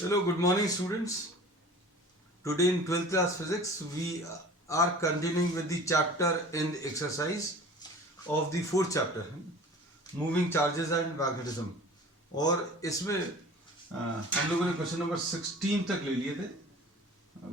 Hello, good morning, students. Today in 12th class physics, we are continuing with the chapter in the exercise of the fourth chapter, moving charges and magnetism. और इसमें हम लोगों ने question number 16 तक ले लिए थे.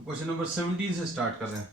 Question number 17 से स्टार्ट कर रहे हैं.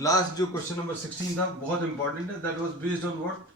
लास्ट जो क्वेश्चन नंबर 16 था बहुत इंपॉर्टेंट है. That was based on what?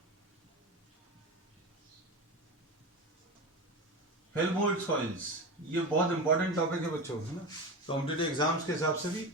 Helmholtz coils. ये बहुत इंपॉर्टेंट टॉपिक है बच्चों, है ना, कॉम्पिटिटिव एग्जाम्स के हिसाब से भी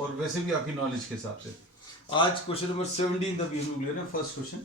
और वैसे भी आपकी नॉलेज के हिसाब से. आज क्वेश्चन नंबर 17 अभी हम लोग ले रहे हैं. First question,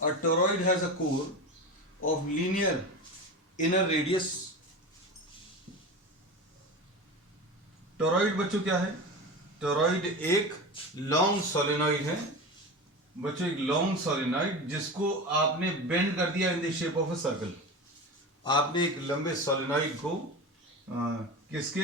a toroid has a core of linear inner radius. Toroid बच्चों क्या है? टोरॉइड एक लॉन्ग सोलेनॉइड है बच्चों, एक लॉन्ग सोलेनॉइड जिसको आपने बेंड कर दिया in the shape of a circle. आपने एक लंबे सोलेनॉइड को किसके,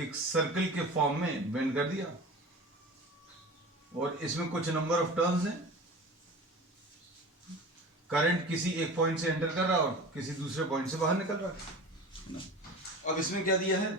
एक सर्कल के फॉर्म में बेंड कर दिया और इसमें कुछ नंबर ऑफ टर्न्स हैं. करंट किसी एक पॉइंट से एंटर कर रहा और किसी दूसरे पॉइंट से बाहर निकल रहा है. अब इसमें क्या दिया है?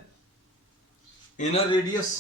Inner radius.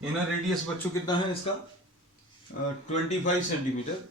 इनर रेडियस बच्चों कितना है इसका? 25 सेंटीमीटर.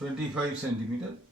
25 सेंटीमीटर.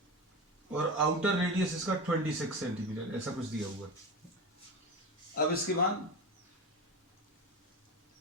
और आउटर रेडियस इसका 26 सेंटीमीटर, ऐसा कुछ दिया हुआ है. अब इसके बाद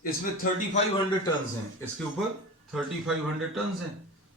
इसमें 3500 टर्न्स हैं. इसके ऊपर 3500 टर्न्स हैं,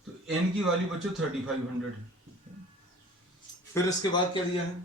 तो n की वैल्यू बच्चों 3500 है. फिर इसके बाद क्या दिया है?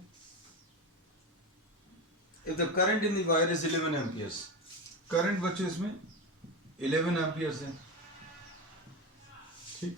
If the current in the wire is 11 amperes. Current बच्चों इसमें 11 एम्पियर्स है. ठीक.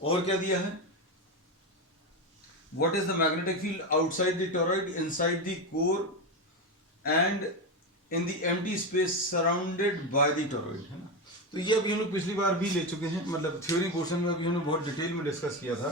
और क्या दिया है? What is the magnetic field outside the toroid, inside the core, and in the empty space surrounded by the toroid, है ना. तो ये अभी हम लोग पिछली बार भी ले चुके हैं, मतलब थ्योरी पोर्शन में अभी हमने बहुत डिटेल में डिस्कस किया था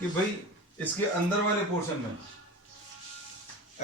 कि भाई इसके अंदर वाले पोर्शन में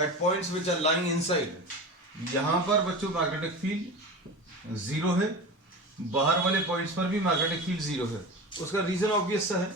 eight points which are lying inside, यहाँ पर बच्चों मैग्नेटिक फील्ड जीरो है, बाहर वाले पॉइंट्स पर भी मैग्नेटिक फील्ड जीरो है. उसका रीजन ऑब्वियस सा है,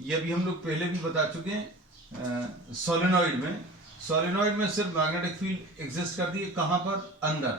ये भी हम लोग पहले भी बता चुके हैं. सोलेनॉइड में सिर्फ मैग्नेटिक फील्ड एग्जिस्ट करती है. कहां पर? अंदर.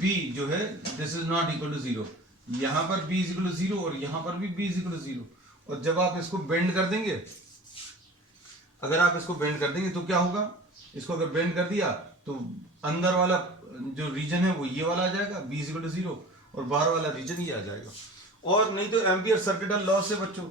B जो है this is not equal to zero. यहां पर B is equal to zero और यहां पर भी B is equal to zero. और जब आप इसको बेंड कर देंगे, अगर आप इसको बेंड कर देंगे तो क्या होगा? इसको अगर बेंड कर दिया तो अंदर वाला जो रीजन है वो ये वाला आ जाएगा, B is equal to zero, और बाहर वाला रीजन ये आ जाएगा. और नहीं तो एम्पियर सर्किटल लॉ से बच्चों,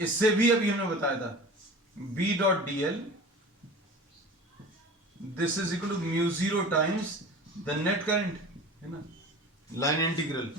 इससे भी अभी हमने बताया था, B dot D L this is equal to mu zero times the net current, है ना, लाइन इंटीग्रल.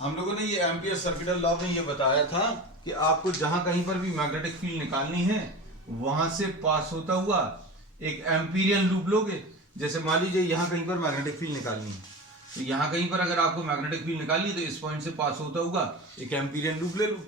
हम लोगों ने ये एम्पियर सर्किटल लॉ में ये बताया था कि आपको जहां कहीं पर भी मैग्नेटिक फील्ड निकालनी है वहां से पास होता हुआ एक एम्पीरियन लूप लोगे. जैसे मान लीजिए यहां कहीं पर मैग्नेटिक फील्ड निकालनी है, तो यहाँ कहीं पर अगर आपको मैग्नेटिक फील्ड निकालनी है तो इस पॉइंट से पास होता होगा एक एम्पीरियन लूप ले लो.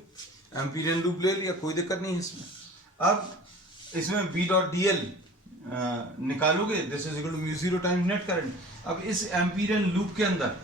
एम्पीरियन लूप ले लिया, कोई दिक्कत नहीं है इसमें. अब इसमें B डॉट डी एल निकालोगे, this is equal to mu zero times net current. अब इस एम्पीरियन लूप के अंदर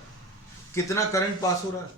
कितना करंट पास हो रहा है?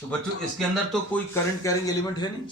तो बच्चों इसके अंदर तो कोई करंट कैरिंग एलिमेंट है नहीं.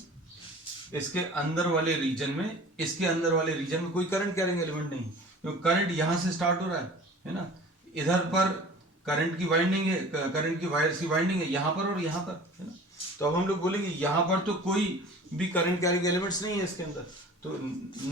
इसके अंदर वाले रीजन में, इसके अंदर वाले रीजन में कोई करंट कैरिंग एलिमेंट नहीं, क्योंकि करंट यहां से स्टार्ट हो रहा है ना. इधर पर करंट की वाइंडिंग है, करंट की वायर्स की वाइंडिंग है यहाँ पर और यहाँ पर, है ना. तो अब हम लोग बोलेंगे यहाँ पर तो कोई भी करंट कैरिंग एलिमेंट्स नहीं है इसके अंदर, तो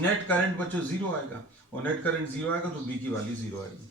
नेट करंट बच्चों जीरो आएगा, और नेट करंट जीरो आएगा तो बी की वैल्यू जीरो आएगी.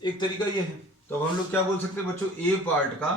एक तरीका ये है. तो अब हम लोग क्या बोल सकते हैं बच्चों? ए पार्ट का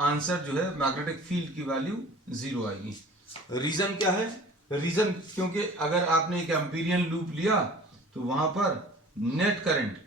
आंसर जो है मैग्नेटिक फील्ड की वैल्यू जीरो आएगी. रीजन क्या है? रीजन क्योंकि अगर आपने एक एम्पीरियन लूप लिया तो वहां पर नेट करंट,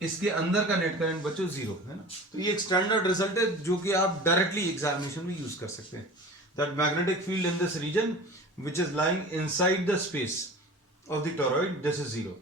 इसके अंदर का नेट करंट बच्चों जीरो, है ना. तो ये एक स्टैंडर्ड रिजल्ट है जो कि आप डायरेक्टली एग्जामिनेशन में यूज कर सकते हैं. That magnetic field in this region which is lying inside the space of the toroid, this is zero.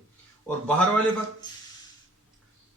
और बाहर वाले पर,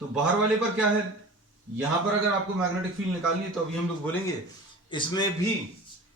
तो बाहर वाले पर क्या है? यहां पर अगर आपको मैग्नेटिक फील्ड निकालनी है तो अभी हम लोग बोलेंगे इसमें भी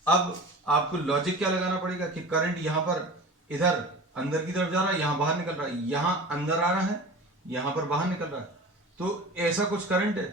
अब आपको लॉजिक क्या लगाना पड़ेगा कि करंट यहां पर इधर अंदर की तरफ जा रहा है, यहां बाहर निकल रहा है, यहां अंदर आ रहा है, यहां पर बाहर निकल रहा है. तो ऐसा कुछ करंट है.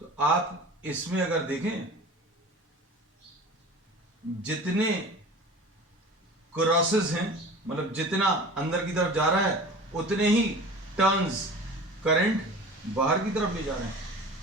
तो आप इसमें अगर देखें जितने क्रॉसेस हैं, मतलब जितना अंदर की तरफ जा रहा है उतने ही टर्न्स करंट बाहर की तरफ ले जा रहे हैं।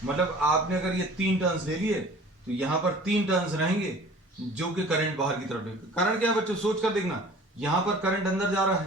मतलब आपने अगर ये 3 टर्न्स ले लिए तो यहाँ पर 3 टर्न्स रहेंगे जो कि करंट बाहर की तरफ लेंगे। कारण क्या है बच्चों, सोच कर देखना, यहाँ पर करंट अंदर जा रहा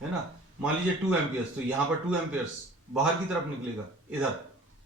है ना, मान लीजिए 2 एम्पियर्स, तो यहाँ पर 2 एम्पियर्स बाहर की तरफ निकलेगा इधर,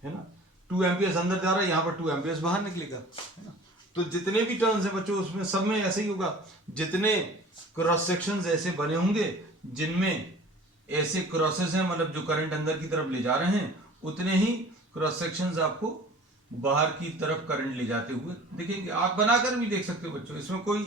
है ना। 2 एम्पियर्स अंदर जा रहा है, यहाँ पर 2 एम्पियर्स बाहर निकलेगा, है ना। तो जितने भी टर्न्स हैं बच्चों उसमें सब में ऐसे ही होगा। जितने क्रॉस सेक्शंस ऐसे बने होंगे जिनमें ऐसे क्रॉसेस हैं, मतलब जो करंट अंदर की तरफ ले जा रहे हैं, उतने ही क्रॉस सेक्शंस आपको बाहर की तरफ करंट ले जाते हुए दिखेंगे। आप बनाकर भी देख सकते हो बच्चों, इसमें कोई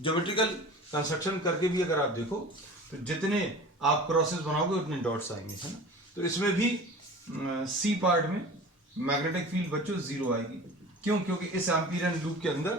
ज्योमेट्रिकल कंस्ट्रक्शन करके भी अगर आप देखो तो जितने आप क्रॉसेस बनाओगे उतने डॉट्स आएंगे, है ना। तो इसमें भी सी पार्ट में मैग्नेटिक फील्ड बच्चों 0 आएगी। क्यों? क्योंकि इस एम्पीरियन लूप के अंदर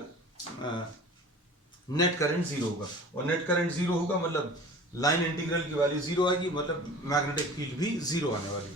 नेट करंट 0 होगा, और नेट करंट 0 होगा मतलब लाइन इंटीग्रल की वैल्यू 0 आएगी, मतलब मैग्नेटिक फील्ड भी 0 आने वाली।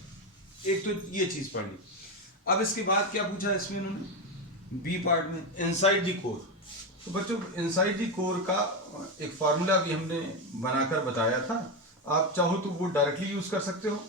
एक तो ये चीज पढ़ ली। अब इसके बाद क्या पूछा इसमें इन्होंने बी पार्ट में, इनसाइड द कोर। तो बच्चों इनसाइड द कोर का एक फार्मूला भी हमने बनाकर बताया था, आप चाहो तो वो डायरेक्टली यूज कर सकते हो,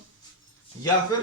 या फिर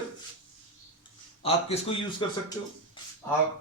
आप किसको यूज कर सकते हो, आप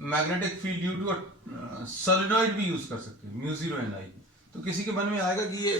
magnetic field due to solenoid भी यूज कर सकते हो, म्यू0 एन आई। तो किसी के मन में आएगा कि ये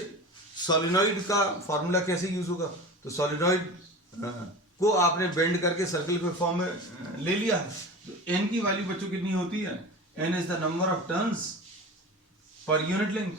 सोलेनॉइड का फार्मूला कैसे यूज होगा, तो सोलेनॉइड को आपने बेंड करके सर्कल के फॉर्म में ले लिया है, तो एन की वैल्यू बच्चों कितनी होती है, N is the number of turns per unit length.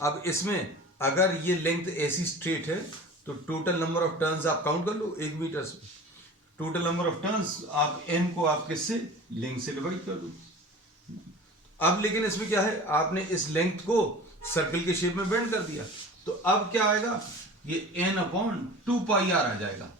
अब इसमें अगर ये लेंथ ऐसी स्ट्रेट है तो टोटल नंबर ऑफ टर्न्स आप काउंट कर लो 1 मीटर से, टोटल नंबर ऑफ टर्न्स आप एन को आप किससे, लेंथ से डिवाइड कर दो। अब लेकिन इसमें क्या है, आपने इस लेंथ को सर्कल के शेप में बेंड कर दिया, तो अब क्या आएगा, ये n/2πr आ जाएगा।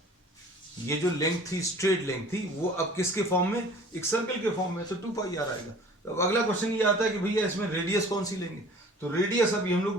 ये जो लेंथ थी, स्ट्रेट लेंथ थी, वो अब किसके फॉर्म में, एक सर्कल के फॉर्म में, तो 2πr आएगा। तो अब अगला क्वेश्चन ये आता है कि भैया इसमें रेडियस कौन सी लेंगे, तो रेडियस अभी हम लोग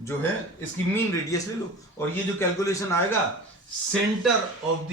जो है इसकी मीन रेडियस ले लो, और ये जो कैलकुलेशन आएगा सेंटर ऑफ द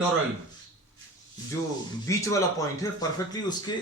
टॉरॉइड, जो बीच वाला पॉइंट है परफेक्टली उसके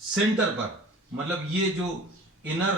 सेंटर पर, मतलब ये जो इनर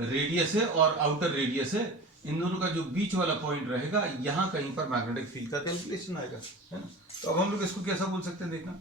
रेडियस है और आउटर रेडियस है, इन दोनों का जो बीच वाला पॉइंट रहेगा, यहां कहीं पर मैग्नेटिक फील्ड का कैलकुलेशन आएगा, है ना। तो अब हम लोग इसको कैसा बोल सकते हैं, देखना,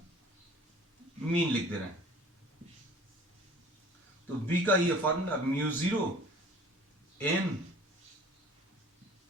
मीन लिख दे रहे हैं। तो बी का ये फॉर्मूला म्यू0 n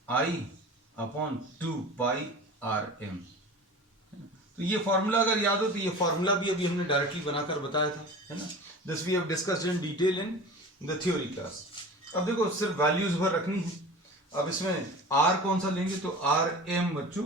I/2πrm। तो ये फॉर्मूला अगर याद हो तो ये फॉर्मूला भी अभी हमने डायरेक्टली बनाकर बताया था, है ना। This we have discussed in detail in the theory class. अब देखो सिर्फ वैल्यूज भर रखनी है। अब इसमें r कौन सा लेंगे, तो rm बच्चों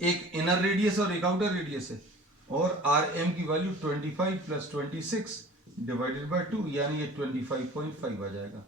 एक इनर रेडियस और एक आउटर रेडियस है, और rm की वैल्यू 25 + 26 डिवाइडेड बाय 2, यानी ये 25.5 आ जाएगा।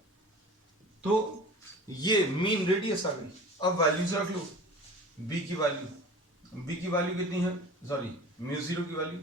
तो ये मीन रेडियस आ गई। अब वैल्यूज रख लो, b की वैल्यू कितनी है, सॉरी म्यू0 की वैल्यू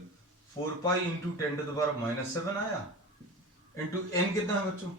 4π × 10⁻⁻7 आया, इंटू n कितना है बच्चों,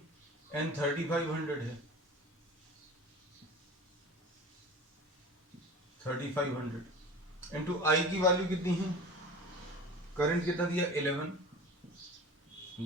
n 3500 है, 3500 इंटू I की वैल्यू कितनी है, करंट कितना दिया 11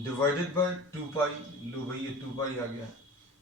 डिवाइडेड बाय 2π, लो भाई ये 2π आ गया,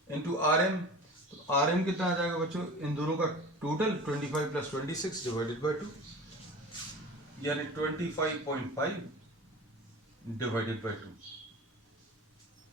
इंटू Rm। तो Rm कितना आ जाएगा बच्चों, इन दोनों का टोटल 25 + 26 डिवाइडेड बाय 2, यानी 25.5 डिवाइडेड बाय 2,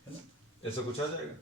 है ना, ऐसा कुछ आ जाएगा।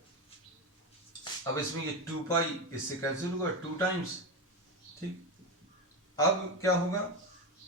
अब इसमें ये 2π इससे कैंसिल होगा 2 टाइम्स, ठीक। अब क्या होगा,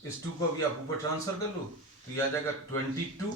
इस 2 को अभी आप ऊपर ट्रांसफर कर लो, तो ये आ जाएगा 22,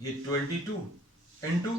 ये 22 इंटू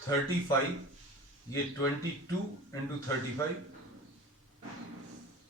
35, ये 22 इंटू 35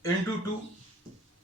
इंटू 2,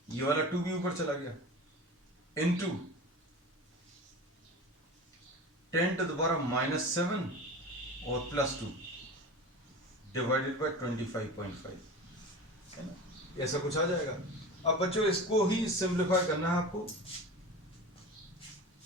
ये वाला 2 भी ऊपर चला गया, इंटू 10⁻⁻7 और +2 डिवाइडेड बाय 25.5, है ना, ऐसा कुछ आ जाएगा। अब बच्चों इसको ही सिंप्लीफाई करना है आपको,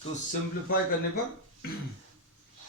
तो सिंप्लीफाई करने पर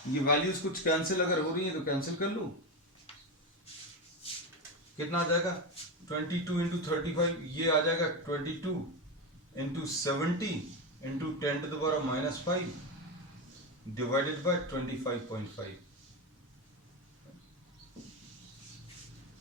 ये वैल्यूज कुछ कैंसिल अगर हो रही है तो कैंसिल कर लो, कितना आ जाएगा 22 × 35, ये आ जाएगा 22 इंटू 70 इंटू 10⁻⁻5 डिवाइडेड बाय 25.5।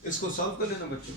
इसको सॉल्व कर लेना बच्चों।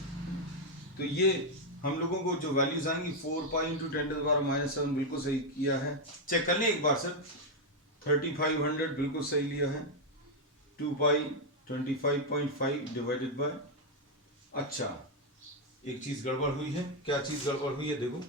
तो ये हम लोगों को जो वैल्यूज आएंगी 4 पाई इंटू 10⁻⁻7 बिल्कुल सही किया है, चेक कर लें एक बार सर। 3500 बिल्कुल सही लिया है। 2 पाई 25.5 डिवाइडेड बाय, अच्छा एक चीज गड़बड़ हुई है। क्या चीज गड़बड़ हुई है देखो,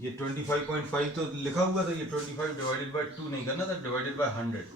ये 25.5 तो लिखा हुआ था, ये 25 डिवाइडेड बाय 2 नहीं करना था, डिवाइडेड बाय 100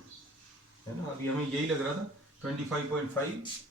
है ना। अभी हमें यही लग रहा था 25.5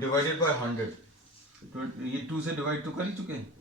डिवाइडेड बाय 100, ये 2 से डिवाइड तो कर ही चुके हैं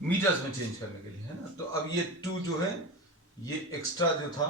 मीटर्स में चेंज करने के लिए, है ना। तो अब ये 2 जो है ये एक्स्ट्रा जो था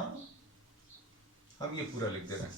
हम ये पूरा लिख दे रहे हैं।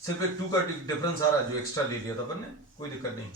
सिर्फ एक 2 का डिफरेंस आ रहा है जो एक्स्ट्रा ले लिया था अपन ने, कोई दिक्कत नहीं।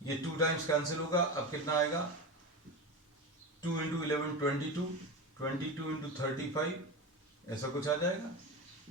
ये 2 टाइम्स कैंसिल होगा, अब कितना आएगा 2 इंटू 11 22, 22 इंटू 35 ऐसा कुछ आ जाएगा,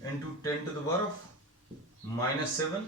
इंटू 10⁻⁻7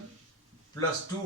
प्लस 2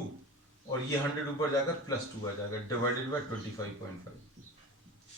और ये 100 ऊपर जाकर प्लस 2 आ जाएगा डिवाइडेड बाय 25.5।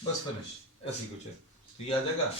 बस फिनिश, ऐसी कुछ है। तो ये आ जाएगा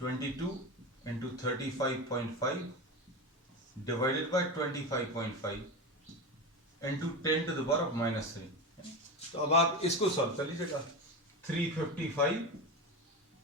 22 इंटू 35.5 डिवाइडेड बाय 25.5 इंटू 10⁻⁻3। तो अब आप इसको सॉल्व कर लीजिएगा। 355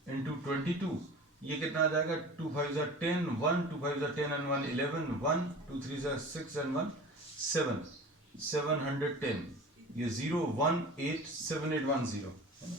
इंटू 22, ये कितना आ जाएगा 2 5 10, 1 2 5 10 and 1 11, 1 2 3 6 and 1 7, 710, ये 0 1 8 7 8 1 0 है ना।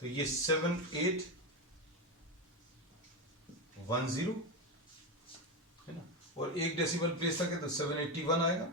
तो ये 7 8 1 0 है ना, और एक डेसिमल प्लेस तक है तो 781 आएगा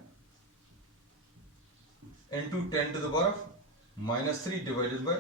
इंटू 10⁻⁻3 डिवाइडेड बाय।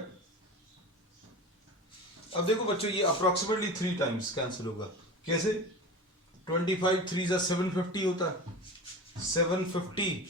अब देखो बच्चों ये अप्रोक्सीमेटली 3 टाइम्स कैंसिल होगा। कैसे? 25 3 750 होता है, 750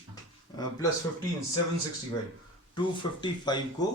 प्लस 15 765, 255 को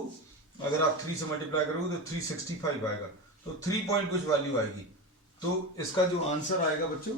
अगर आप 3 से मल्टीप्लाई करोगे तो 365 आएगा, तो 3 पॉइंट कुछ वैल्यू आएगी। तो इसका जो आंसर आएगा बच्चों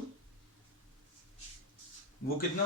वो कितना,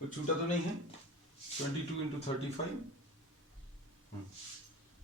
कुछ छूटा तो नहीं है, 22 इंटू 35,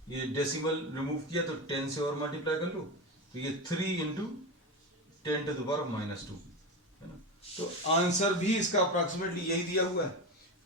ये डेसिमल रिमूव किया तो 10 से और मल्टीप्लाई कर लो, तो ये 3 इंटू 10⁻⁻2 है ना। तो आंसर भी इसका अप्रॉक्सीमेटली यही दिया हुआ है,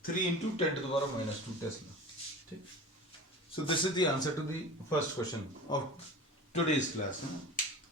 3 इंटू 10⁻⁻2 टेस्ला। ठीक, so this is the answer to the first question of today's class.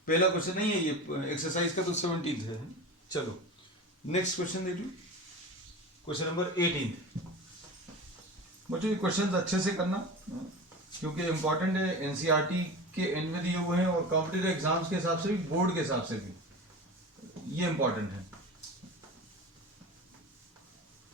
पहला क्वेश्चन नहीं है ये, एक्सरसाइज का तो 17th है। चलो नेक्स्ट क्वेश्चन देख लो, क्वेश्चन नंबर 18। बच्चों ये क्वेश्चंस अच्छे से करना क्योंकि इंपॉर्टेंट है, एनसीईआरटी के एंड में दिए हुए हैं और कॉम्पिटिटिव एग्जाम्स के हिसाब से भी, बोर्ड के हिसाब से भी ये इंपॉर्टेंट है।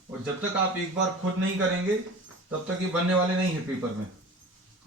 और जब तक आप एक बार खुद नहीं करेंगे तब तक ये बनने वाले नहीं है पेपर में।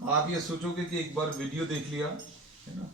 आप ये सोचोगे कि एक बार वीडियो देख लिया है ना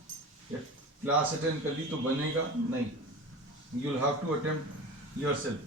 या क्लास अटेंड कर ली तो बनेगा, नहीं, you will have to attempt yourself.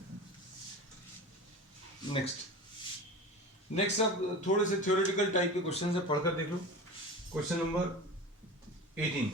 Next अब थोड़े से थ्योरेटिकल टाइप के क्वेश्चन से पढ़कर देख लो। Question number 18,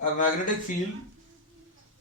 a magnetic field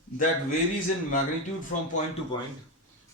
that varies in magnitude from point to point.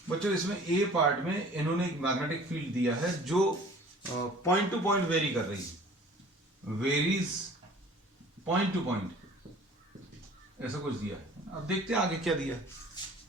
बच्चों इसमें ए पार्ट में इन्होंने एक मैग्नेटिक फील्ड दिया है जो पॉइंट टू पॉइंट वेरी कर रही है, वेरीज पॉइंट टू पॉइंट, ऐसा कुछ दिया है। अब देखते हैं आगे क्या दिया है।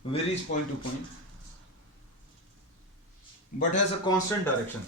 Varies point to point but has a constant direction,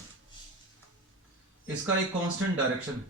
इसका एक कांस्टेंट डायरेक्शन,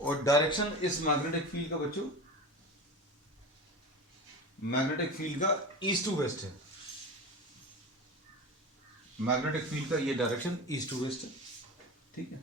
और डायरेक्शन इस मैग्नेटिक फील्ड का बच्चों, मैग्नेटिक फील्ड का ईस्ट टू वेस्ट है। मैग्नेटिक फील्ड का ये डायरेक्शन ईस्ट टू वेस्ट है, ठीक है।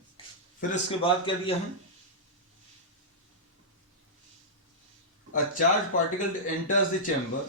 फिर इसके बाद क्या दिया है, a charged particle enters the chamber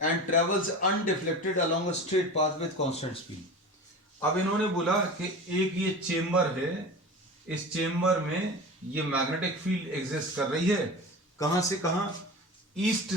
and travels undeflected along a straight path with constant speed। अब इन्होंने बोला कि एक ये चेम्बर है, इस चेम्बर में ये मैग्नेटिक फील्ड एग्जिस्ट कर रही है, कहां से कहां, ईस्ट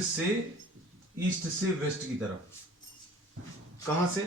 से वेस्ट की तरफ। कहां से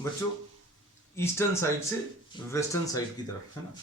बच्चों, ईस्टर्न साइड से वेस्टर्न साइड की तरफ, है ना।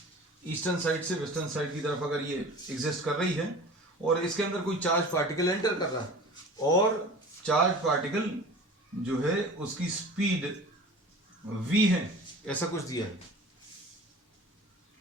ईस्टर्न साइड से वेस्टर्न साइड की तरफ अगर ये एग्जिस्ट कर रही है और इसके अंदर कोई चार्ज पार्टिकल एंटर कर रहा है, और चार्ज पार्टिकल जो है उसकी स्पीड v है, ऐसा कुछ दिया है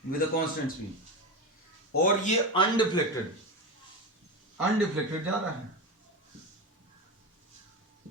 विद अ कांस्टेंट स्पीड, और ये अनडिफ्लेक्टेड जा रहा है।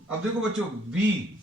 अब देखो बच्चों, बी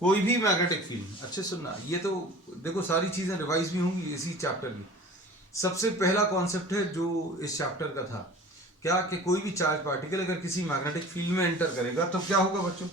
कोई भी मैग्नेटिक फील्ड, अच्छे सुनना, ये तो देखो सारी चीजें रिवाइज भी होंगी इसी चैप्टर की। सबसे पहला कॉन्सेप्ट है जो इस चैप्टर का था, क्या कि कोई भी चार्ज पार्टिकल अगर किसी मैग्नेटिक फील्ड में एंटर करेगा तो क्या होगा बच्चों,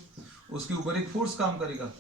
उसके ऊपर एक फोर्स काम करेगा,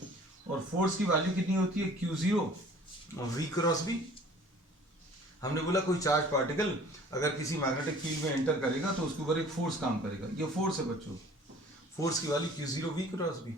और फोर्स की वैल्यू कितनी होती है, Q0 V क्रॉस B। हमने बोला कोई चार्ज पार्टिकल अगर किसी मैग्नेटिक फील्ड में एंटर करेगा तो उसके ऊपर एक फोर्स काम करेगा, ये फोर्स है बच्चों, फोर्स की value Q0 V cross B।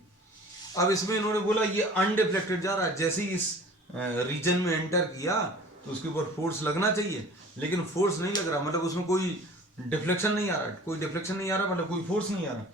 अब इसमें इन्होंने बोला ये अनडिफ्लेक्टेड जा रहा है, जैसे ही इस रीजन में एंटर किया तो उसके ऊपर फोर्स लगना चाहिए, लेकिन फोर्स नहीं लग रहा, मतलब उसमें कोई डिफ्लेक्शन नहीं आ रहा, कोई डिफ्लेक्शन नहीं आ रहा, मतलब कोई फोर्स नहीं आ रहा।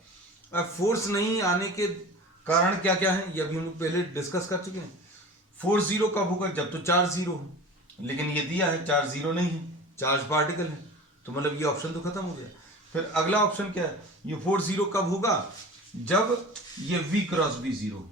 अब फोर्स नहीं आने के कारण क्या क्या है, ये अभी हम लोग पहले डिस्कस कर चुके हैं। फोर्स जीरो कब होगा, जब तो चार्ज जीरो हो, लेकिन ये दिया है चार्ज जीरो नहीं है, चार्ज पार्टिकल है, तो मतलब ये ऑप्शन तो खत्म हो गया। फिर अगला ऑप्शन क्या है, ये फोर्स जीरो कब होगा, जब ये V cross B zero,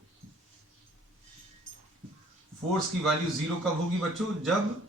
force की वैल्यू जीरो कब होगी बच्चों, जब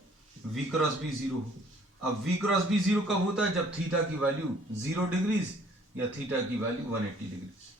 V क्रॉस B जीरो हो। अब V क्रॉस B जीरो कब होता है, जब थीटा की वैल्यू 0 डिग्रीज या थीटा की वैल्यू 180 डिग्रीज।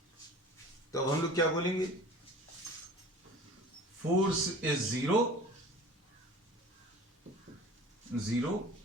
तो अब हम लोग क्या बोलेंगे, force is zero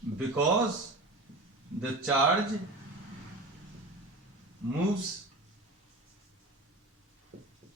because the charge moves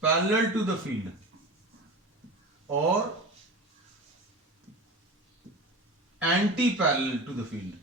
parallel to the field और anti parallel to the field.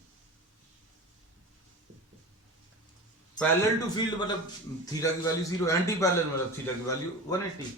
Parallel to field मतलब थीटा की वैल्यू 0, एंटी पैरेलल मतलब थीटा की वैल्यू 180।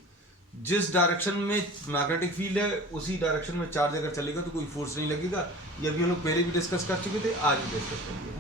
जिस डायरेक्शन में मैग्नेटिक फील्ड है उसी डायरेक्शन में चार्ज अगर चलेगा तो कोई फोर्स नहीं लगेगा। ये अभी हम लोग पहले भी डिस्कस कर चुके थे, आज भी डिस्कस करेंगे।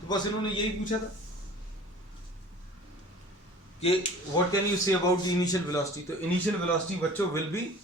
तो बस इन्होंने यही पूछा था कि what can you say about the initial velocity. तो इनिशियल वेलोसिटी बच्चों will be,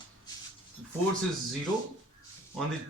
force is zero on the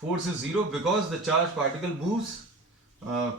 force is zero because the charged particle moves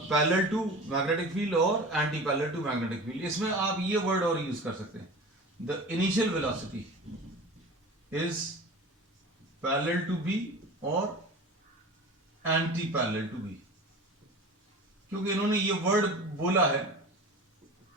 parallel to magnetic field और anti parallel to magnetic field। इसमें आप ये word और use कर सकते हैं, the initial velocity is parallel to B और anti parallel to B। क्योंकि इन्होंने ये वर्ड बोला है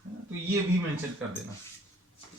तो ये भी मेंशन कर देना।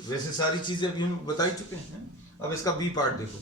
वैसे सारी चीजें अभी हम बता ही चुके हैं। अब इसका बी पार्ट देखो,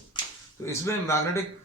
तो इसमें मैग्नेटिक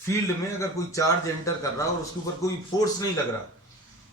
फील्ड में अगर कोई चार्ज एंटर कर रहा है और उसके ऊपर कोई फोर्स नहीं लग रहा,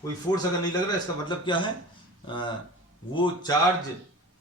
कोई फोर्स अगर नहीं लग रहा, इसका मतलब क्या है, वो चार्ज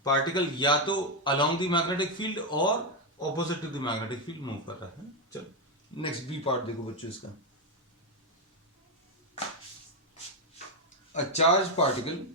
पार्टिकल या तो अलोंग द मैग्नेटिक फील्ड और opposite to the magnetic field move कर रहा है। चलो नेक्स्ट बी पार्ट देखो बच्चों इसका। अ चार्ज पार्टिकल,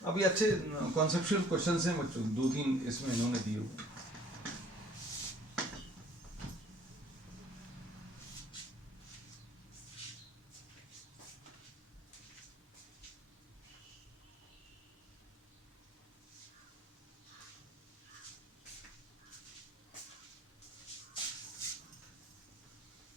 अभी अच्छे कॉन्सेप्चुअल क्वेश्चंस हैं बच्चों, 2-3 इसमें इन्होंने दिए हुए।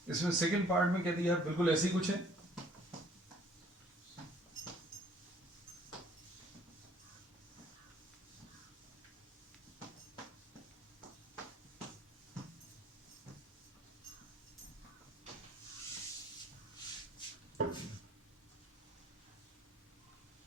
इसमें सेकंड पार्ट में क्या दिया है, बिल्कुल ऐसे ही कुछ है।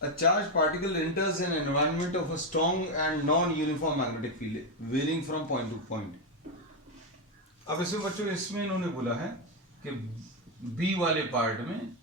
A charged particle enters an environment of a strong and non-uniform magnetic field, varying from point to point. अब इसमें बच्चों, इसमें इन्होंने बोला है कि बी वाले पार्ट में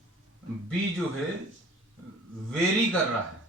बी जो है वेरी कर रहा है,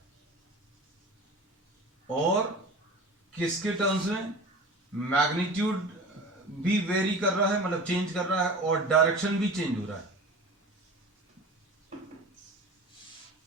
और किसके टर्म्स में, मैग्नीट्यूड भी वेरी कर रहा है, मतलब चेंज कर रहा है, और डायरेक्शन भी चेंज हो रहा है।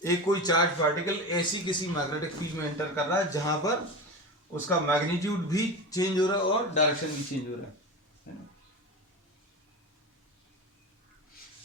एक कोई चार्ज पार्टिकल ऐसी किसी मैग्नेटिक फील्ड में एंटर कर रहा है जहां पर उसका मैग्नीट्यूड भी चेंज हो रहा है और डायरेक्शन भी चेंज हो रहा है,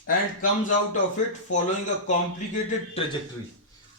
and comes out of it following a complicated trajectory.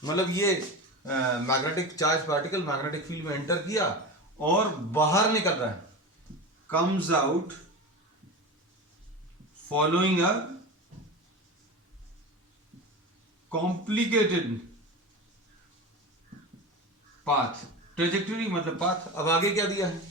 मतलब ये magnetic charge particle magnetic field में एंटर किया और बाहर निकल रहा है, comes out following a complicated path, trajectory मतलब पाथ। अब आगे क्या दिया है,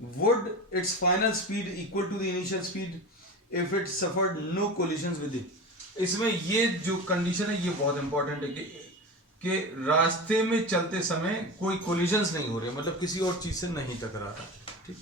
would its final speed equal to the initial speed if it suffered no collisions with it। इसमें ये जो कंडीशन है ये बहुत इंपॉर्टेंट है कि रास्ते में चलते समय कोई कोलिजन्स नहीं हो रहे, मतलब किसी और चीज से नहीं टकरा रहा। ठीक,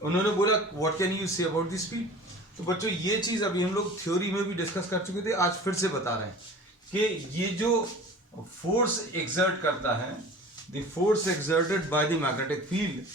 उन्होंने बोला what can you say about the speed. तो बच्चों ये चीज अभी हम लोग थ्योरी में भी डिस्कस कर चुके थे, आज फिर से बता रहे हैं कि ये जो फोर्स एक्सर्ट करता है, the force exerted by the magnetic field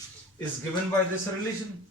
is given by this relation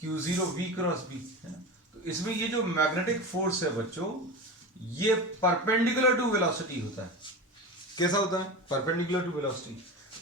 Q0 V cross B, है ना। तो इसमें ये जो मैग्नेटिक फोर्स है बच्चों, ये परपेंडिकुलर टू वेलोसिटी होता है। कैसा होता है, perpendicular to velocity.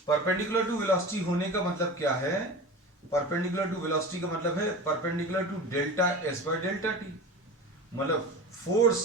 Perpendicular to velocity होने का मतलब क्या है, परपेंडिकुलर टू वेलोसिटी का मतलब है perpendicular to delta S by delta T, मतलब force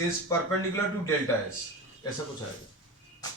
is perpendicular to delta S, ऐसा कुछ आएगा।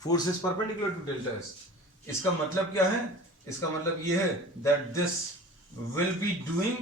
Force is perpendicular to delta S, इसका मतलब क्या है, इसका मतलब ये है that this will be doing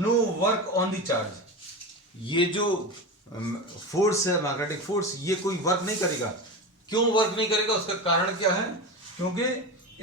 no work on the charge. ये जो फोर्स है मैग्नेटिक फोर्स, ये कोई वर्क नहीं करेगा। क्यों वर्क नहीं करेगा, उसका कारण क्या है, क्योंकि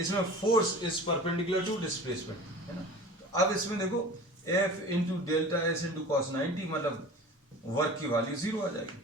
इसमें force is perpendicular to displacement, है ना। तो अब इसमें देखो F into delta S into cos 90, मतलब वर्क की वैल्यू 0 आ जाएगी।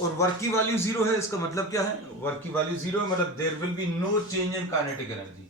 और वर्क की वैल्यू 0 है, इसका मतलब क्या है, वर्क की वैल्यू 0 है मतलब there will be no change in kinetic energy.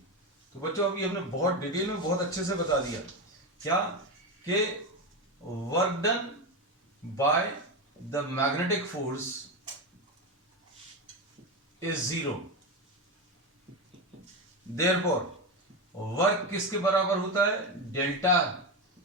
तो बच्चों अभी हमने बहुत डिटेल में बहुत अच्छे से बता दिया क्या, कि work done by the magnetic force is 0, therefore work किसके बराबर होता है, डेल्टा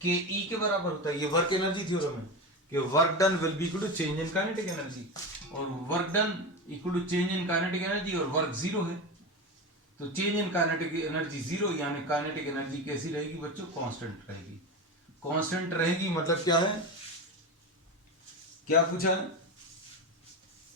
के ई के बराबर होता है। ये वर्क एनर्जी थ्योरम है कि work done will be equal to change in kinetic energy, और work done equal to change in kinetic energy, और वर्क 0 है। तो चेंज इन काइनेटिक एनर्जी 0, यानी काइनेटिक एनर्जी कैसी रहेगी बच्चों, कांस्टेंट रहेगी। कांस्टेंट रहेगी मतलब क्या है, क्या पूछा है,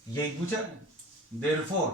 यही पूछा है। Therefore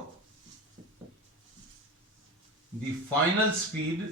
the final speed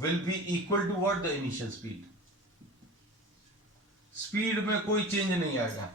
will be equal to what, the initial speed. Speed में कोई चेंज नहीं आएगा।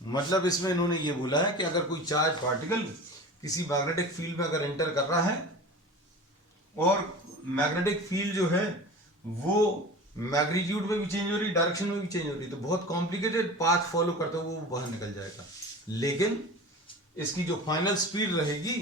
मतलब इसमें इन्होंने ये बोला है कि अगर कोई चार्ज पार्टिकल किसी मैग्नेटिक फील्ड में अगर एंटर कर रहा है, और मैग्नेटिक फील्ड जो है वो मैग्नीट्यूड में भी चेंज हो रही, डायरेक्शन में भी चेंज हो रही, तो बहुत कॉम्प्लिकेटेड पाथ फॉलो करते हुए वो बाहर निकल जाएगा। लेकिन इसकी जो फाइनल स्पीड रहेगी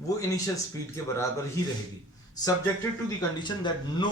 वो इनिशियल स्पीड के बराबर ही रहेगी, subjected to the condition that no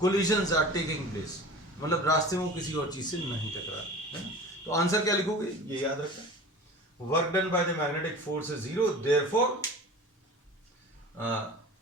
collisions are taking place, मतलब रास्ते में किसी और चीज से नहीं टकरा, है ना। तो आंसर क्या लिखोगे, ये याद रखना, work done by the magnetic force is 0, therefore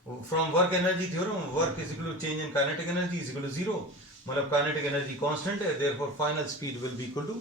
from work energy theorem work is equal to change in kinetic energy is equal to 0, मतलब काइनेटिक एनर्जी कांस्टेंट है, therefore final speed will be equal to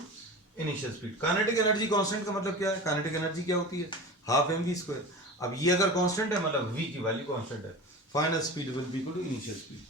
initial speed. Kinetic energy constant का मतलब क्या है, kinetic energy क्या होती है, half mv²। अब ये अगर कांस्टेंट है मतलब v की वैल्यू कांस्टेंट है, final speed will be equal to initial speed.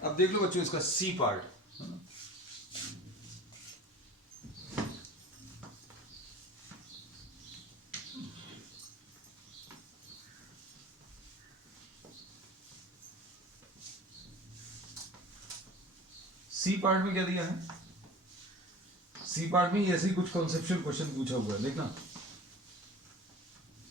अब देख लो बच्चों इसका सी पार्ट, सी पार्ट में क्या दिया है, सी पार्ट में ऐसे ही कुछ कॉन्सेप्चुअल क्वेश्चन पूछा हुआ है, देखना।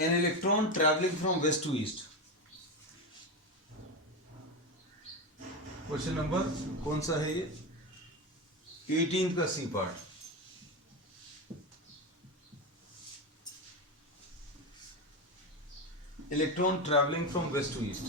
An electron traveling from west to east, question number कौन सा है ये, 18 का C part. Electron travelling from west to east,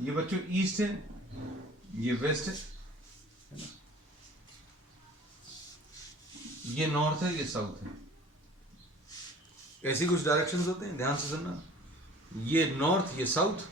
ये बच्चों ईस्ट है, ये वेस्ट है, ये नॉर्थ है, ये साउथ है। ऐसी कुछ डायरेक्शंस होते हैं, ध्यान से सुनना, ये नॉर्थ, ये साउथ,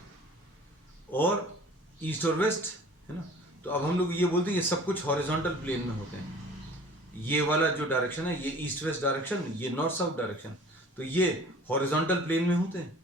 और ईस्ट और वेस्ट, है ना। तो अब हम लोग ये बोलते हैं ये सब कुछ हॉरिजॉन्टल प्लेन में होते हैं, ये वाला जो डायरेक्शन है ये ईस्ट वेस्ट डायरेक्शन, ये नॉर्थ साउथ डायरेक्शन, तो ये हॉरिजॉन्टल प्लेन में होते हैं।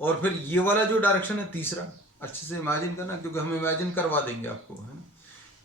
और फिर ये वाला जो डायरेक्शन है तीसरा, अच्छे से इमेजिन करना क्योंकि हम इमेजिन करवा देंगे आपको, है ना।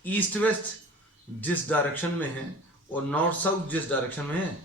ईस्ट वेस्ट जिस डायरेक्शन में है और नॉर्थ साउथ जिस डायरेक्शन में है,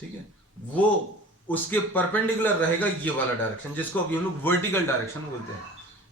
ठीक है, वो उसके परपेंडिकुलर रहेगा ये वाला डायरेक्शन, जिसको अभी हम लोग वर्टिकल डायरेक्शन बोलते हैं।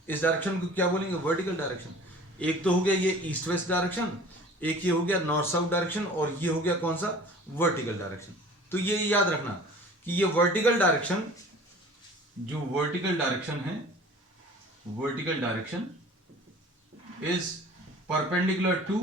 इस डायरेक्शन को क्या बोलेंगे? Vertical direction. एक तो हो गया ये ईस्ट वेस्ट डायरेक्शन, एक ये हो गया नॉर्थ साउथ डायरेक्शन, और ये हो गया कौन सा? Vertical direction. तो ये याद रखना कि ये वर्टिकल डायरेक्शन, जो वर्टिकल डायरेक्शन है, vertical direction is perpendicular to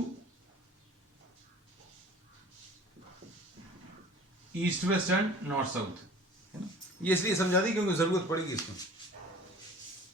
east west and north south, है ना। ये इसलिए समझा दी क्योंकि जरूरत पड़ेगी इसमें।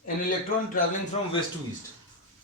An electron travelling from west to east,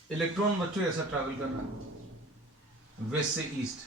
electron बच्चों ऐसा ट्रैवल कर रहा है वेस्ट से ईस्ट,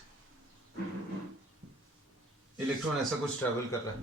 इलेक्ट्रॉन ऐसा कुछ ट्रैवल कर रहा है,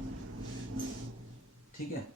ठीक है।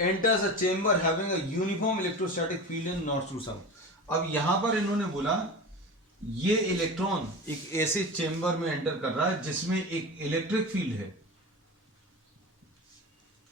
Enters a chamber having a uniform electrostatic field in north to south. अब यहां पर इन्होंने बोला ये इलेक्ट्रॉन एक ऐसे चेंबर में एंटर कर रहा है जिसमें एक इलेक्ट्रिक फील्ड है।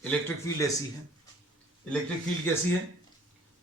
इलेक्ट्रिक फील्ड ऐसी है, इलेक्ट्रिक फील्ड कैसी है?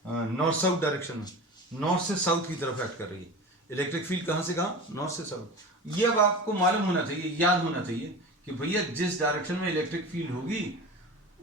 नॉर्थ साउथ डायरेक्शन में, नॉर्थ से साउथ की तरफ एक्ट कर रही है। इलेक्ट्रिक फील्ड कहां से कहां? नॉर्थ से साउथ। ये अब आपको मालूम होना चाहिए, याद होना चाहिए कि भैया जिस डायरेक्शन में इलेक्ट्रिक फील्ड होगी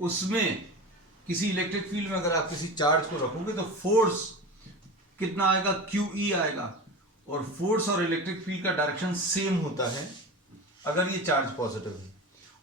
उसमें किसी इलेक्ट्रिक फील्ड में अगर आप किसी चार्ज को रखोगे तो फोर्स कितना आएगा? QE आएगा। और फोर्स और इलेक्ट्रिक फील्ड का डायरेक्शन सेम होता है अगर ये चार्ज पॉजिटिव है।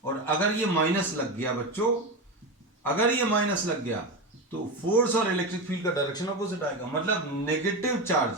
और अगर ये माइनस लग गया बच्चों, अगर ये माइनस लग गया तो फोर्स और इलेक्ट्रिक फील्ड का डायरेक्शन अपोजिट आएगा। मतलब negative charge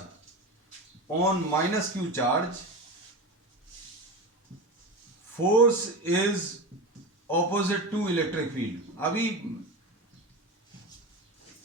on minus Q charge, force is opposite to electric field. अभी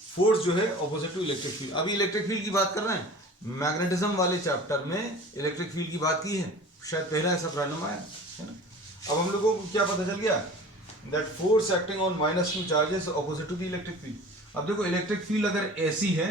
फोर्स जो है ऑपोजिट टू इलेक्ट्रिक फील्ड। अभी इलेक्ट्रिक फील्ड की बात कर रहे हैं, मैग्नेटिज्म वाले चैप्टर में इलेक्ट्रिक फील्ड की बात की है, शायद पहला ऐसा प्रॉब्लम आया है ना। अब हम लोगों को क्या पता चल गया? That force acting on minus Q charges opposite to the electric field. अब देखो इलेक्ट्रिक फील्ड अगर ऐसी है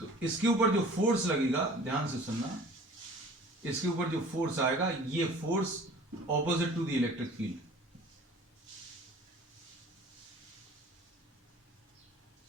तो इसके ऊपर जो फोर्स लगेगा, ध्यान से सुनना, इसके ऊपर जो फोर्स आएगा ये force opposite to the electric field,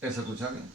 ऐसा कुछ आ गया।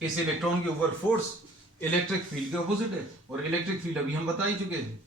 इस इलेक्ट्रॉन के ऊपर फोर्स इलेक्ट्रिक फील्ड के ऑपोजिट है, और इलेक्ट्रिक फील्ड अभी हम बता ही चुके थे,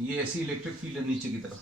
ये ऐसी इलेक्ट्रिक फील्ड है नीचे की तरफ,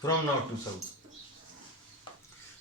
फ्रॉम नॉर्थ टू साउथ।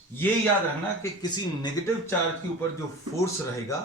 ये याद रखना कि किसी नेगेटिव चार्ज के ऊपर जो फोर्स रहेगा,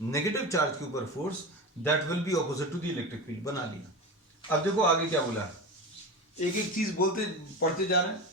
नेगेटिव चार्ज के ऊपर force, that will be opposite to the electric field. बना लिया। अब देखो आगे क्या बोला, एक एक चीज बोलते पढ़ते जा रहे हैं।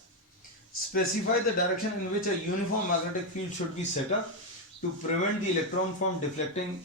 Specify the direction in which a uniform magnetic field should be set up to prevent the electron from deflecting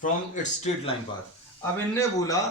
from its straight line path. अब इनने बोला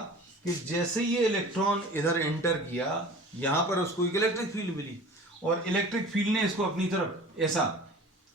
कि जैसे ये इलेक्ट्रॉन इधर एंटर किया, यहां पर उसको एक इलेक्ट्रिक फील्ड मिली, और इलेक्ट्रिक फील्ड ने इसको अपनी तरफ ऐसा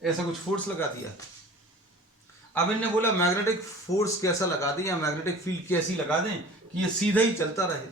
ऐसा कुछ फोर्स लगा दिया। अब इनने बोला मैग्नेटिक फोर्स कैसा लगा दें या मैग्नेटिक फील्ड कैसी लगा दें कि ये सीधा ही चलता रहे।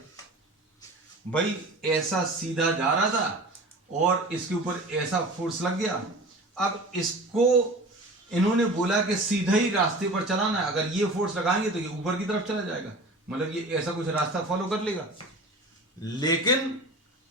भाई ऐसा सीधा जा रहा था और इसके ऊपर ऐसा फोर्स लग गया। अब इसको इन्होंने बोला कि सीधा ही रास्ते पर चलाना है, अगर ये फोर्स लगाएंगे तो ये ऊपर की तरफ चला जाएगा, मतलब ये ऐसा कुछ रास्ता फॉलो कर लेगा। लेकिन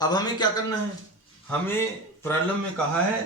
अब हमें क्या करना है? हमें प्रॉब्लम में कहा है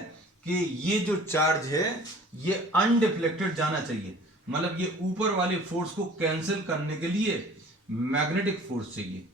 कि ये जो चार्ज है ये अनडिफ्लेक्टेड जाना चाहिए, मतलब ये ऊपर वाले फोर्स को कैंसिल करने के लिए मैग्नेटिक फोर्स चाहिए।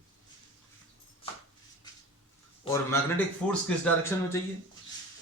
और मैग्नेटिक फोर्स किस डायरेक्शन में चाहिए?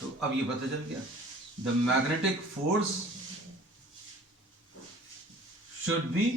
तो अब ये पता चल गया, the magnetic force should be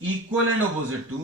equal and opposite to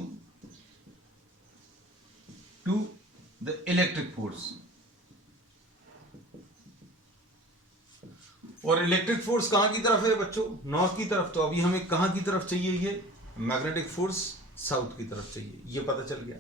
the electric force. और इलेक्ट्रिक फोर्स कहां की तरफ है बच्चों? नॉर्थ की तरफ। तो अभी हमें कहां की तरफ चाहिए? ये मैग्नेटिक फोर्स साउथ की तरफ चाहिए, ये पता चल गया।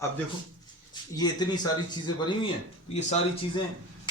अब देखो ये इतनी सारी चीजें बनी हुई हैं, तो ये सारी चीजें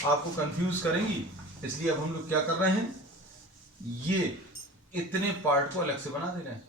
आपको कंफ्यूज करेंगी, इसलिए अब हम लोग क्या कर रहे हैं, ये इतने पार्ट को अलग से बना दे रहे हैं।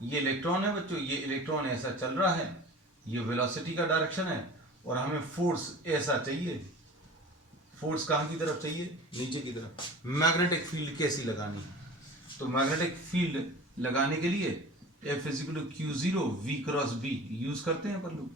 ये इलेक्ट्रॉन है बच्चों, ये इलेक्ट्रॉन ऐसा चल रहा है, ये वेलोसिटी का डायरेक्शन है, और हमें फोर्स ऐसा चाहिए। फोर्स कहां की तरफ चाहिए? नीचे की तरफ। मैग्नेटिक फील्ड कैसी लगानी? तो मैग्नेटिक फील्ड लगाने के लिए F is equal to Q0 V cross B use करते हैं अपन लोग।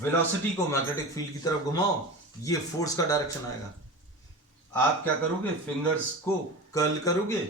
वेलोसिटी को मैग्नेटिक फील्ड की तरफ घुमाओ, ये फोर्स का डायरेक्शन आएगा। आप क्या करोगे, फिंगर्स को कर्ल करोगे,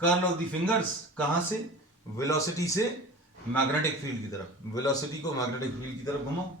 कर्ल ऑफ द फिंगर्स कहां से, वेलोसिटी से मैग्नेटिक फील्ड की तरफ, वेलोसिटी को मैग्नेटिक फील्ड की तरफ घुमाओ,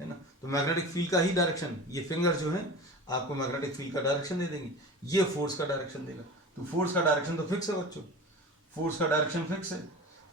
है ना। तो मैग्नेटिक फील्ड का ही डायरेक्शन, ये फिंगर जो है आपको मैग्नेटिक फील्ड का डायरेक्शन दे देंगे, ये फोर्स का डायरेक्शन देगा। तो फोर्स का डायरेक्शन तो फिक्स है बच्चों, फोर्स का डायरेक्शन फिक्स है।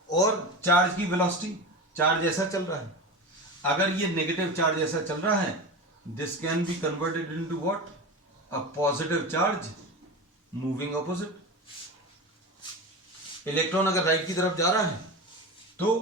और चार्ज की वेलोसिटी, चार्ज ऐसा चल रहा है, अगर ये नेगेटिव चार्ज ऐसा चल रहा है, this can be converted into what, a positive charge moving opposite. Electron अगर राइट की तरफ जा रहा है तो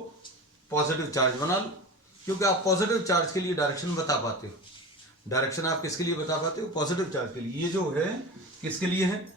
पॉजिटिव चार्ज बना लो, क्योंकि आप पॉजिटिव चार्ज के लिए डायरेक्शन बता पाते हो। डायरेक्शन आप किसके लिए बता पाते हो, पॉजिटिव चार्ज के लिए। ये जो है किसके लिए है,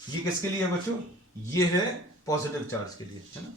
ये किसके लिए है बच्चों, ये है पॉजिटिव चार्ज के लिए, है ना।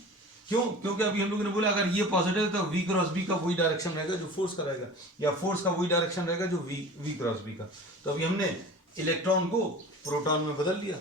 क्यों, क्योंकि अभी हम लोगों ने बोला अगर ये पॉजिटिव है तो V क्रॉस B का वही डायरेक्शन रहेगा जो फोर्स का रहेगा, या फोर्स का वही डायरेक्शन रहेगा जो V क्रॉस B का। तो अभी हमने इलेक्ट्रॉन को प्रोटॉन में बदल दिया,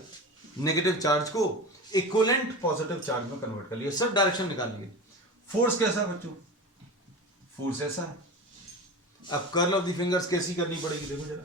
नेगेटिव चार्ज को इक्विवेलेंट पॉजिटिव चार्ज में कन्वर्ट कर लिया, सब डायरेक्शन निकाल लिए। फोर्स कैसा है बच्चों, फोर्स ऐसा है। अब कर्ल ऑफ द फिंगर्स कैसी करनी पड़ेगी, देखो जरा,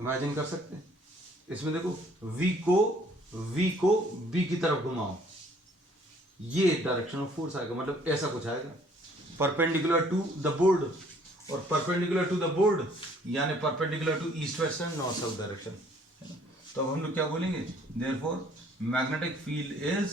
इमेजिन कर सकते हैं। इसमें देखो V को B की तरफ घुमाओ, ये डायरेक्शन ऑफ फोर्स आएगा, मतलब ऐसा कुछ आएगा, परपेंडिकुलर टू द बोर्ड, और परपेंडिकुलर टू द बोर्ड यानी perpendicular to east west and north south direction, है ना। तो अब हम लोग क्या बोलेंगे, therefore magnetic field is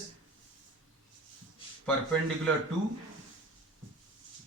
perpendicular to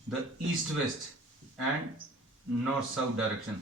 the east west and north south direction,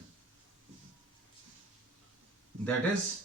that is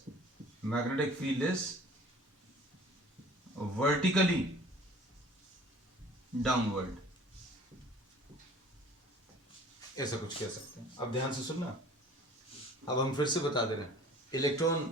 magnetic field is vertically downward, ऐसा कुछ कह सकते हैं। अब ध्यान से सुनना, अब हम फिर से बता दे रहे हैं, इलेक्ट्रॉन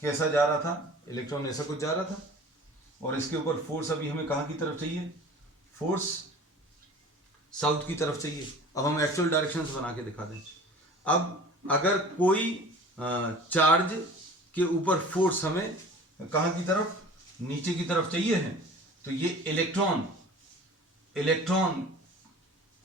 कैसा जा रहा था, इलेक्ट्रॉन ऐसा कुछ जा रहा था, और इसके ऊपर फोर्स अभी हमें कहाँ की तरफ चाहिए, फोर्स साउथ की तरफ चाहिए। अब हम एक्चुअल डायरेक्शंस बना के दिखा दें। अब अगर कोई चार्ज के ऊपर फोर्स हमें कहाँ की तरफ, नीचे की तरफ चाहिए है, तो ये इलेक्ट्रॉन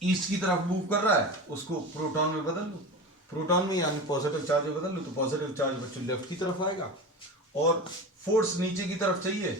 ईस्ट की तरफ मूव कर रहा है, उसको प्रोटॉन में बदल लो, प्रोटॉन में यानी पॉजिटिव चार्ज में बदल लो, तो पॉजिटिव चार्ज बच्चों लेफ्ट की तरफ आएगा। और फोर्स नीचे की तरफ चाहिए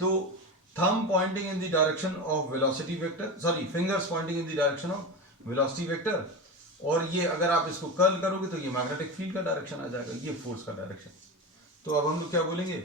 तो thumb pointing in the direction of velocity vector, sorry fingers pointing in the direction of velocity vector, और ये अगर आप इसको कर्ल करोगे तो ये मैग्नेटिक फील्ड का डायरेक्शन आ जाएगा, ये फोर्स का डायरेक्शन। तो अब हम लोग क्या बोलेंगे,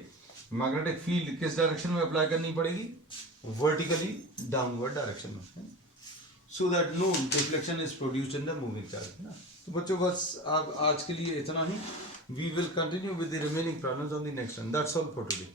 मैग्नेटिक फील्ड किस डायरेक्शन में अप्लाई करनी पड़ेगी, वर्टिकली डाउनवर्ड डायरेक्शन में, so that no deflection is produced in the moving charge, है ना। तो बच्चों बस आज के लिए इतना ही। We will continue with the remaining problems on the next one. That's all for today.